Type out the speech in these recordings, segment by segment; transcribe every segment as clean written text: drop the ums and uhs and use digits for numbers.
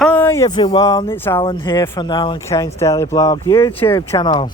Hi everyone, it's Alan here from the Alan Kane's Daily Blog YouTube channel.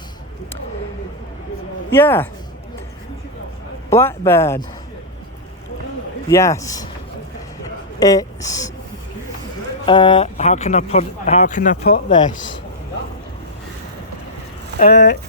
Yeah, Blackburn. Yes, it's how can I put this?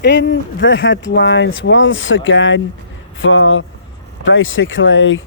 In the headlines once again for basically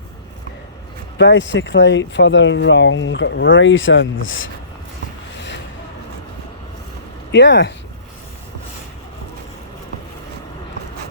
for the wrong reasons. Yeah.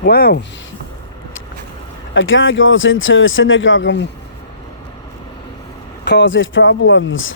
Well, a guy goes into a synagogue and causes problems.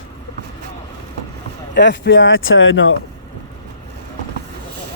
FBI turn up,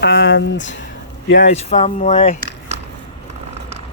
and yeah, his family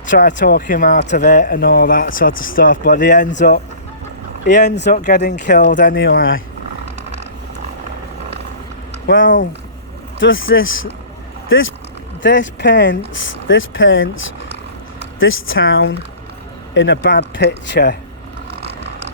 try to talk him out of it and all that sort of stuff, but he ends up getting killed anyway. Well, does this paints this town in a bad picture.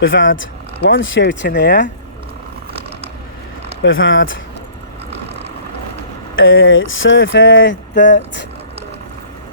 We've had one shooting here. We've had a survey that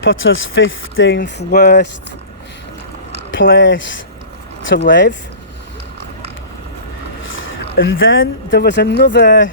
put us 15th worst place to live. And then there was another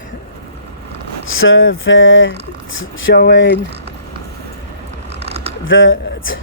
survey showing that,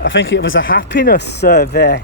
I think it was a happiness survey.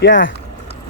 Yeah,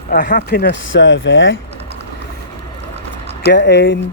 a happiness survey. Getting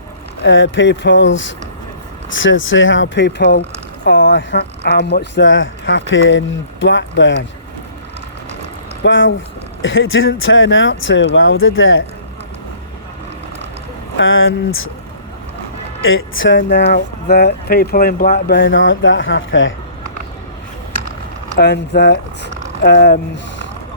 people's to see how people are, how much they're happy in Blackburn. Well, it didn't turn out too well, did it? And it turned out that people in Blackburn aren't that happy, and that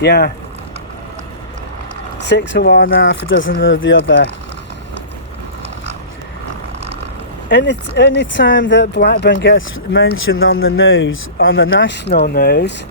yeah, 6 of one, half a dozen of the other. Any time that Blackburn gets mentioned on the news, on the national news,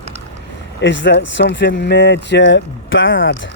is that something major bad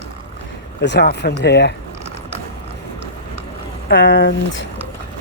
has happened here. And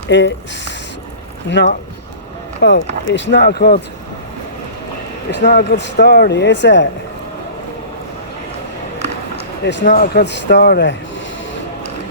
it's not a good story, is it? It's not a good story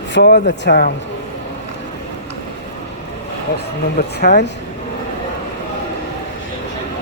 for the town. That's number 10.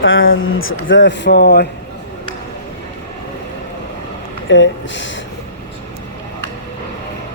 And therefore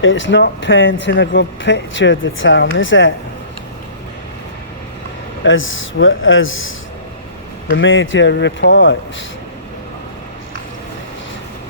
it's not painting a good picture of the town, is it? As the media reports,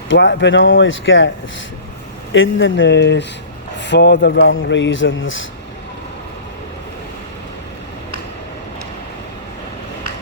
Blackburn always gets in the news for the wrong reasons.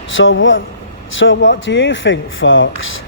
So what do you think, folks?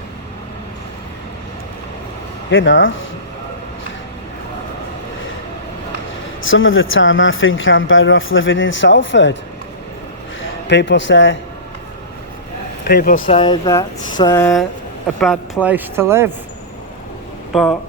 You know, some of the time I think I'm better off living in Salford. People say that's a bad place to live, but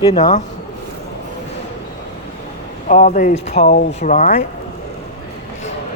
you know, are these polls right?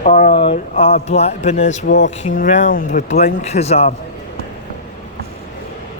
Or are Blackburners walking around with blinkers on?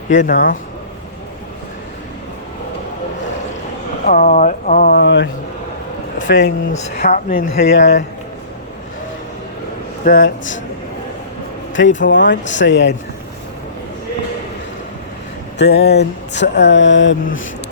You know, are things happening here that people aren't seeing? They ain't,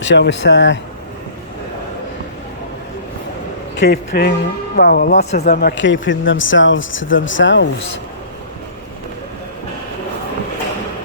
shall we say, a lot of them are keeping themselves to themselves.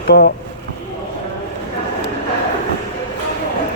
But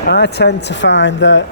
I tend to find that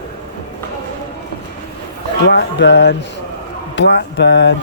Blackburn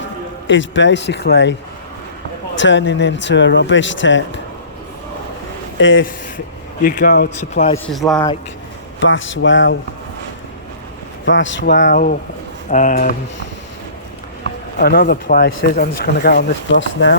is basically turning into a rubbish tip if you go to places like Baswell, and other places. I'm just going to get on this bus now.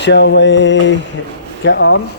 Shall we get on?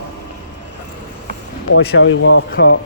Or shall we walk up?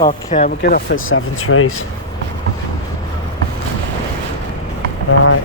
Okay, we'll get off at Seven Trees. Right.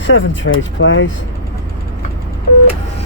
Seven Trees, please.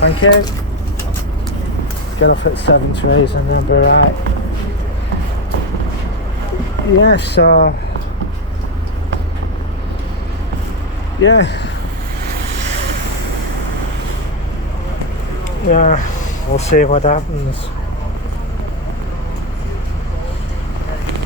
Thank you. Get off at Seven Trees and then be right. Yeah, so... Yeah. Yeah, we'll see what happens.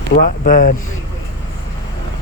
Blackburn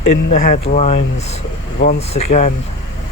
in the headlines once again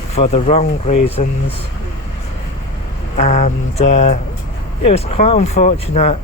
for the wrong reasons, and it was quite unfortunate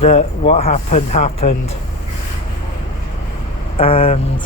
that what happened, and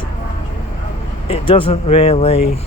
it doesn't really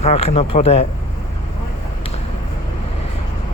how can I put it,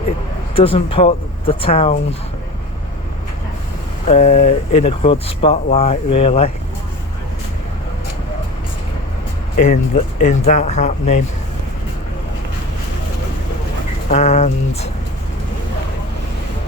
it doesn't put the town in a good spotlight really in that happening, and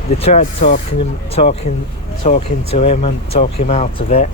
they tried talking to him and talk him out of it,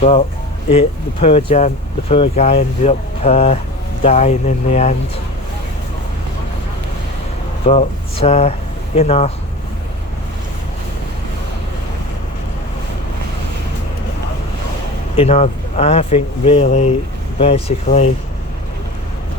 but the poor guy ended up dying in the end. But you know, I think really basically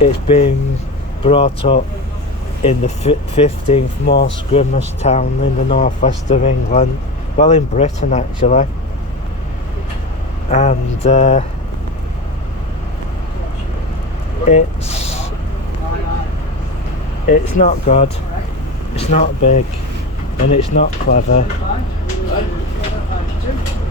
it's been brought up in the 15th most grimmest town in the northwest of England, well, in Britain actually, and it's not good, it's not big, and it's not clever,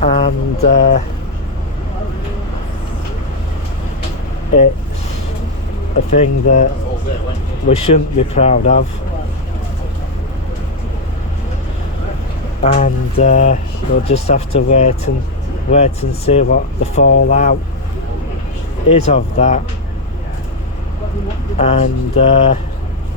and it's a thing that we shouldn't be proud of, and we'll just have to wait and see what the fallout is of that, and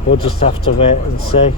we'll just have to wait and see.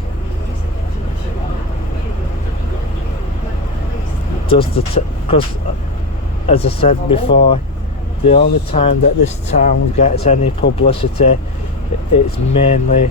Because as I said before, the only time that this town gets any publicity, it's mainly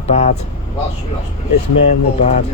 bad. It's mainly bad.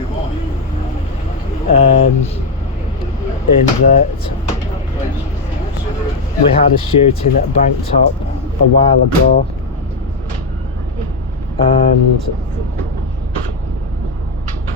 In that we had a shooting at Banktop a while ago, and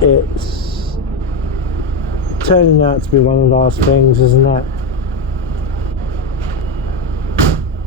it's turning out to be one of those things, isn't it?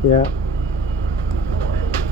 Yeah.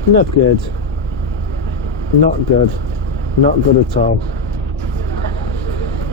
Not good. Not good. Not good at all.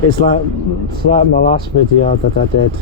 It's like my last video that I did.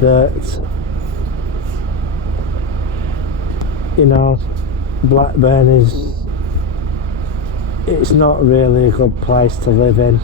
That, you know, Blackburn it's not really a good place to live in,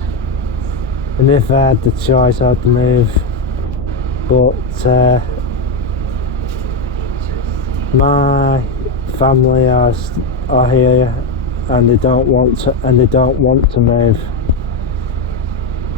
and if I had the choice I'd move, but my family are here and they don't want to move.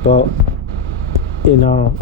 But you know,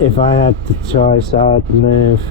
if I had the choice I'd move.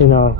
You know,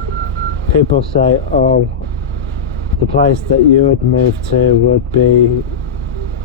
people say, oh, the place that you would move to would be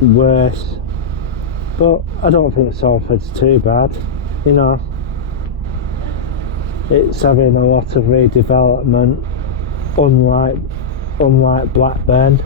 worse, but I don't think Salford's too bad. You know, it's having a lot of redevelopment, unlike Blackburn.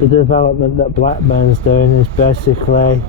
The development that Blackburn's doing is basically,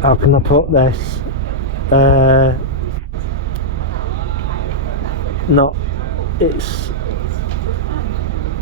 how can I put this,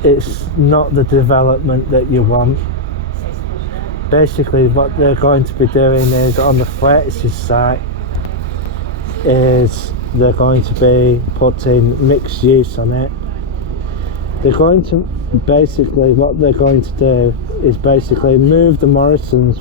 it's not the development that you want. Basically what they're going to be doing is, on the Fletcher's site, is they're going to be putting mixed use on it, they're going to basically, what they're going to do is basically move the Morrisons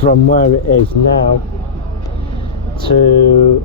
from where it is now to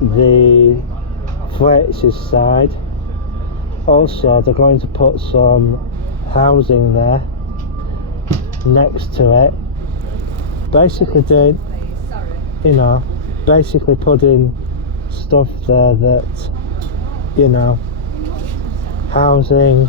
the Fletcher's side. Also, they're going to put some housing there next to it. Basically basically putting stuff there that, housing,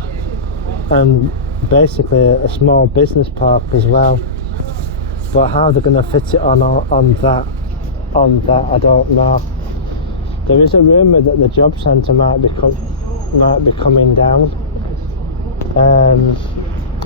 and basically a small business park as well. But how they're going to fit it on that, I don't know. There is a rumour that the job centre might be coming down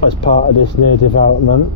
as part of this new development,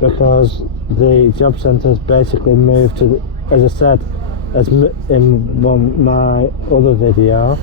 because the job centre has basically moved to, as I said, in my other video,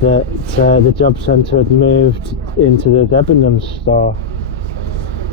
that the job centre had moved into the Debenhams store,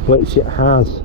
which it has.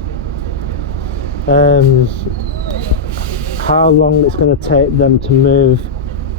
How long it's going to take them to move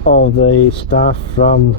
all the staff from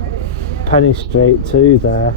Penny Street to there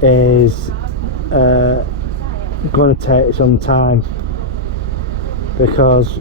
is going to take some time, because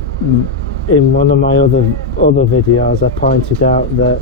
in one of my other videos I pointed out that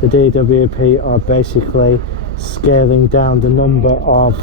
the DWP are basically scaling down the number of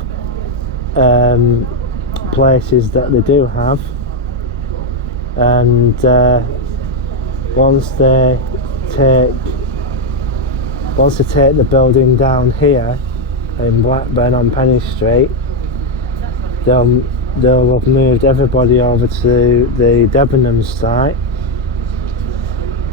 places that they do have, and once they take the building down here in Blackburn on Penny Street, they'll have moved everybody over to the Debenhams site.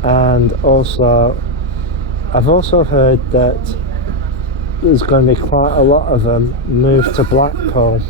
And also, I've also heard that there's going to be quite a lot of them moved to Blackpool,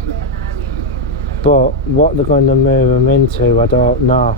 but what they're going to move them into I don't know,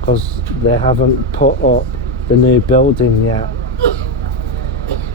because they haven't put up the new building yet.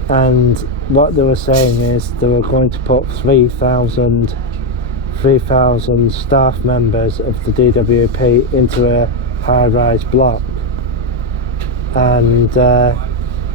And what they were saying is they were going to put 3,000 staff members of the DWP into a high-rise block. And there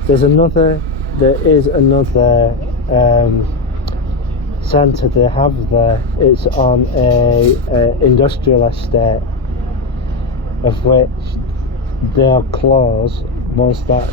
is another centre they have there. It's on a industrial estate, of which they'll close once that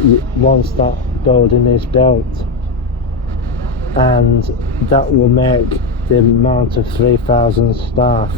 building is built, and that will make the amount of 3,000 staff.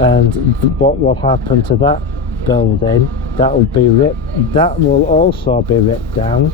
And what will happen to that building? That will also be ripped down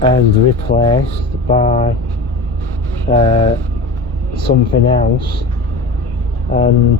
and replaced by something else. And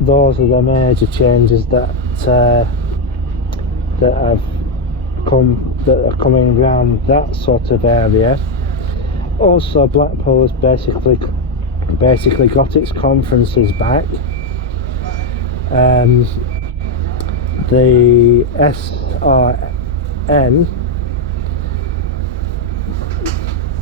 those are the major changes that are coming around that sort of area. Also, Blackpool has basically got its conferences back. The SRN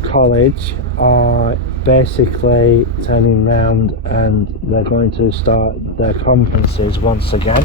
college are basically turning around and they're going to start their conferences once again.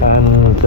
And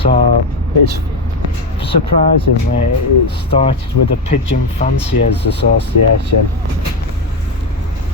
so it's surprisingly, it started with the Pigeon Fanciers Association.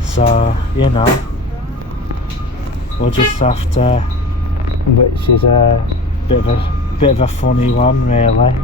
So, we'll just have to, which is a bit of a funny one, really.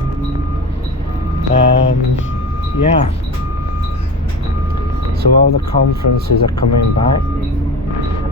So all the conferences are coming back.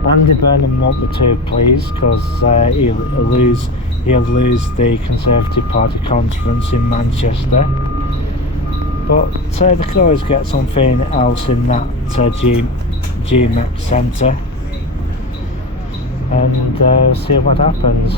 Andy Burnham won't be too pleased, because he'll lose the Conservative Party conference in Manchester. But they could always get something else in that GMEX Centre, and see what happens.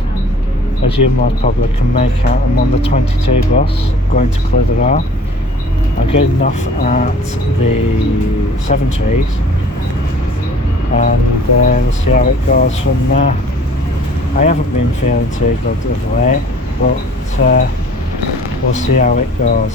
As you most probably can make out, I'm on the 22 bus going to Clitheroe. I'm getting off at the Seven Trees, and we'll see how it goes from there. I haven't been feeling too good of late, but we'll see how it goes.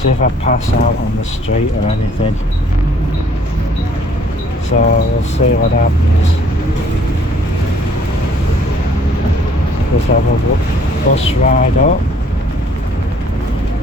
See if I pass out on the street or anything. So we'll see what happens. Let's have a bus ride up.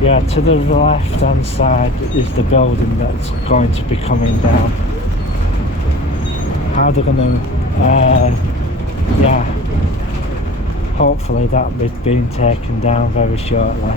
Yeah, to the left hand side is the building that's going to be coming down. How they're gonna, yeah, hopefully that'll be being taken down very shortly,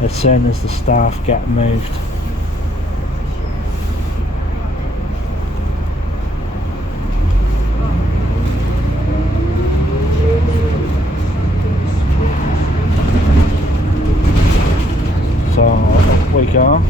as soon as the staff get moved. So up we go.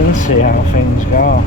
Let's see how things go.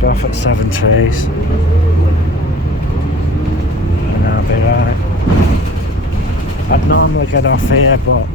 Go off at 7 trees and I'll be right. I'd normally get off here, but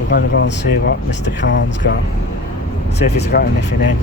we're going to go and see what Mr. Khan's got, see if he's got anything in.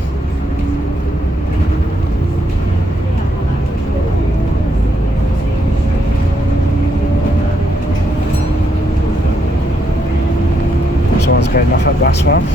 Someone's getting off at Baswan.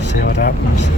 See what happens.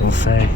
We'll see.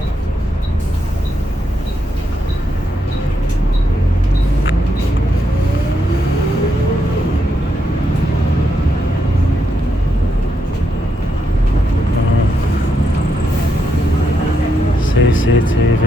CCTV.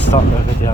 Stop the video.